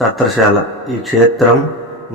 ఛత్రశాల. ఈ క్షేత్రం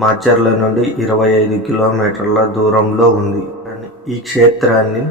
మాచర్ల నుండి 25 కిలోమీటర్ల దూరంలో ఉంది. ఈ క్షేత్రాన్ని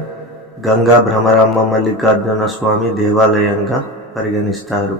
గంగా భ్రమరాంబ మల్లికార్జున స్వామి దేవాలయంగా పరిగణిస్తారు.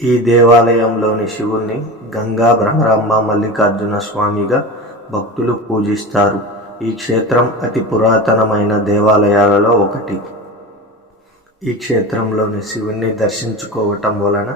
ఈ దేవాలయంలోని శివుణ్ణి గంగా భ్రమరాంబ మల్లికార్జున స్వామిగా భక్తులు పూజిస్తారు. ఈ క్షేత్రం అతి పురాతనమైన దేవాలయాలలో ఒకటి. ఈ క్షేత్రంలోని శివుణ్ణి దర్శించుకోవటం వలన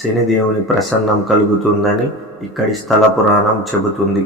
శనిదేవుని ప్రసన్నం కలుగుతుందని ఇక్కడి స్థల పురాణం చెబుతుంది.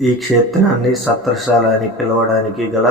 ఈ క్షేత్రాన్ని ఛత్రశాల అని పిలవడానికి గల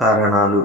కారణాలు: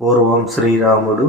పూర్వం శ్రీరాముడు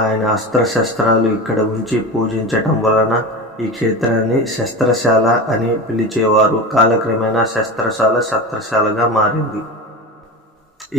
ఆయన అస్త్రశస్త్రాలు ఇక్కడ ఉంచి పూజించటం వలన ఈ క్షేత్రాన్ని శస్త్రశాల అని పిలిచేవారు. కాలక్రమేణా శస్త్రశాల ఛత్రశాలగా మారింది.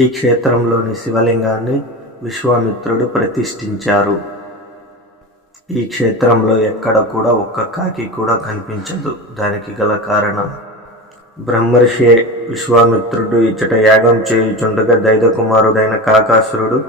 ఈ క్షేత్రంలోని శివలింగాన్ని విశ్వామిత్రుడు ప్రతిష్ఠించారు. ఈ క్షేత్రంలో ఎక్కడ కూడా ఒక్క కాకి కూడా కనిపించదు. దానికి గల కారణం, బ్రహ్మర్షి విశ్వామిత్రుడు ఇచ్చట యాగం చేయుచుండగా దైత్యకుమారుడైన కాకాసురుడు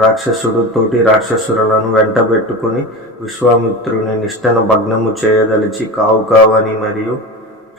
రాక్షసుడు తోటి రాక్షసులను వెంటబెట్టుకుని విశ్వామిత్రుని నిష్టను భగ్నము చేయదలిచి కావు కావని మరియు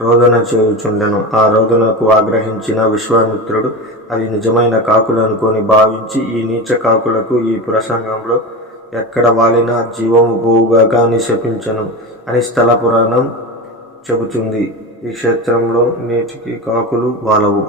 రోదన చేయుచుండెను. ఆ రోదనకు ఆగ్రహించిన విశ్వామిత్రుడు అవి నిజమైన కాకులనుకొని భావించి ఈ నీచ కాకులకు ఈ ప్రసంగంలో ఎక్కడ వాలినా జీవము పోవుగాక అని శపించను అని స్థల పురాణం చెబుతుంది. ఈ క్షేత్రంలో నేటికి కాకులు వాలవు.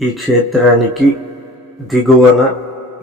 ఈ క్షేత్రానికి దిగువన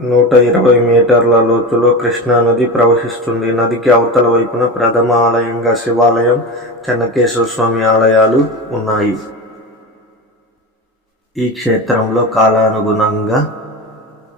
120 మీటర్ల లోతులో కృష్ణానది ప్రవహిస్తుంది. నదికి అవతల వైపున ప్రథమ ఆలయంగా శివాలయం, చెన్నకేశవ స్వామి ఆలయాలు ఉన్నాయి. ఈ క్షేత్రంలో కాలానుగుణంగా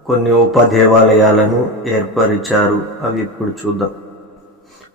కొన్ని ఉపదేవాలయాలను ఏర్పరిచారు. అవి ఇప్పుడు చూద్దాం.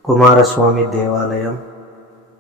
కుమారస్వామి దేవాలయం.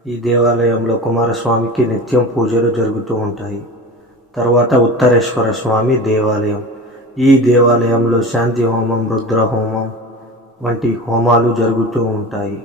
ఈ దేవాలయంలో కుమారస్వామికి నిత్యం పూజలు జరుగుతూ ఉంటాయి. తర్వాత ఉత్తరేశ్వర స్వామి దేవాలయం. ఈ దేవాలయంలో శాంతి హోమం, రుద్ర హోమం వంటి హోమాలు జరుగుతూ ఉంటాయి.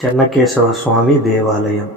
చెన్నకేశవ స్వామి దేవాలయం.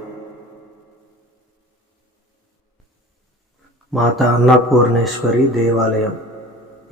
మాత అన్నపూర్ణేశ్వరి దేవాలయం.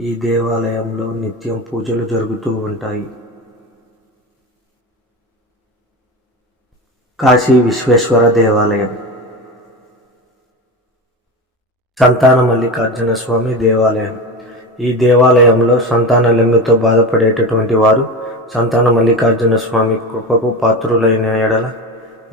ఈ దేవాలయంలో నిత్యం పూజలు జరుగుతూ ఉంటాయి. కాశీ విశ్వేశ్వర దేవాలయం. సంతాన మల్లికార్జున స్వామి దేవాలయం. ఈ దేవాలయంలో సంతానలేమితో బాధపడేటటువంటి వారు సంతాన మల్లికార్జున స్వామి కృపకు పాత్రులైన ఎడల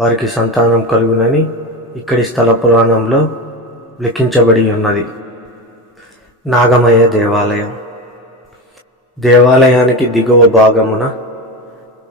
వారికి సంతానం కలుగునని ఇక్కడి స్థల పురాణంలో లిఖించబడి ఉన్నది. నాగమయ దేవాలయం. దేవాలయానికి దిగువ భాగమున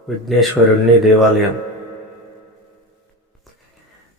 విఘ్నేశ్వరుని దేవాలయం.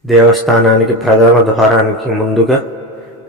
దేవస్థానానికి ప్రధాన ద్వారానికి ముందుగా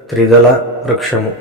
త్రిదళ వృక్షము.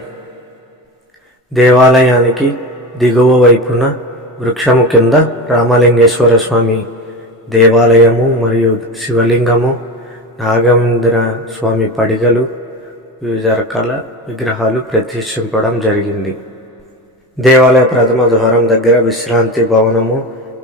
దేవాలయానికి దిగువ వైపున వృక్షము కింద రామలింగేశ్వర స్వామి దేవాలయము మరియు శివలింగము, నాగేంద్ర స్వామి పడిగలు, వివిధ రకాల విగ్రహాలు ప్రతిష్ఠింపడం జరిగింది. దేవాలయ ప్రథమ ద్వారం దగ్గర విశ్రాంతి భవనము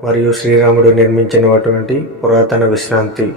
మరియు శ్రీరాముడు నిర్మించినటువంటి పురాతన విశ్రాంతి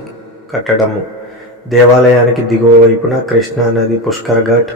కట్టడము. దేవాలయానికి దిగువ వైపున కృష్ణానది పుష్కర్ ఘాట్,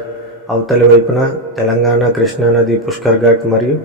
అవతలి వైపున తెలంగాణ కృష్ణానది పుష్కర్ ఘాట్ మరియు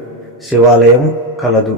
శివాలయం కలదు.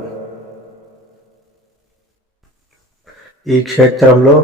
ఈ క్షేత్రంలో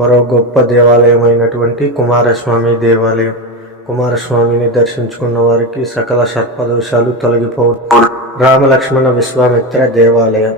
మరో గొప్ప దేవాలయం అయినటువంటి కుమారస్వామి దేవాలయం. కుమారస్వామిని దర్శించుకున్న వారికి సకల సర్పదోషాలు తొలగిపోవు. రామలక్ష్మణ విశ్వామిత్ర దేవాలయం.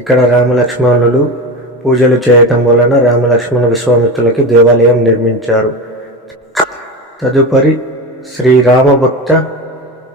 ఇక్కడ రామలక్ష్మణులు పూజలు చేయటం వలన రామలక్ష్మణ విశ్వామిత్రులకి దేవాలయం నిర్మించారు. తదుపరి శ్రీరామభక్త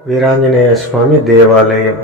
వీరాంజనేయ స్వామి దేవాలయం.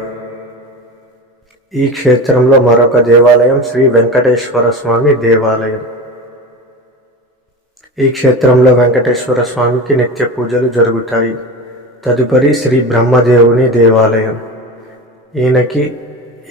ఈ క్షేత్రంలో మరొక దేవాలయం శ్రీ వెంకటేశ్వర స్వామి దేవాలయం. ఈ క్షేత్రంలో వెంకటేశ్వర స్వామికి నిత్య పూజలు జరుగుతాయి. తదుపరి శ్రీ బ్రహ్మదేవుని దేవాలయం. ఈయనకి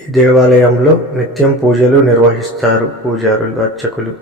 ఈ దేవాలయంలో నిత్యం పూజలు నిర్వహిస్తారు పూజారులు, అర్చకులు.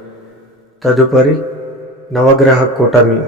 తదుపరి నవగ్రహ కూటమి.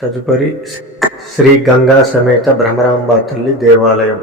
తదుపరి శ్రీ గంగా సమేత భ్రమరాంబ తల్లి దేవాలయం.